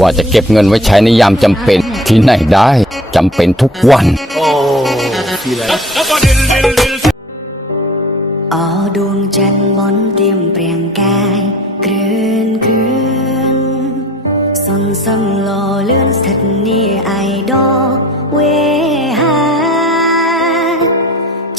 ว่าจะเก็บเงินไว้ใช้ในยามจำเป็นที่ไหนได้จำเป็นทุกวันอ๋อดวงจันทร์บนเตรียมเปลี่ยนกายกลืนสนสำลอเลื่อนสถานีไอดอลเวหา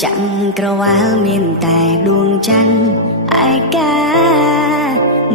จังกระวาลมีแต่ดวงจันทร์ไอกา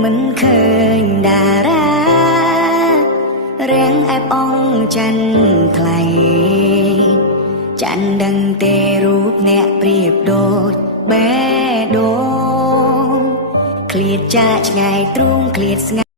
มันเคยดาราเรียงแอบอ่องจันไกลจันดังเตรูปแนบเปรียบโดดแบโดเคลียดจะไงตรุงเคลียด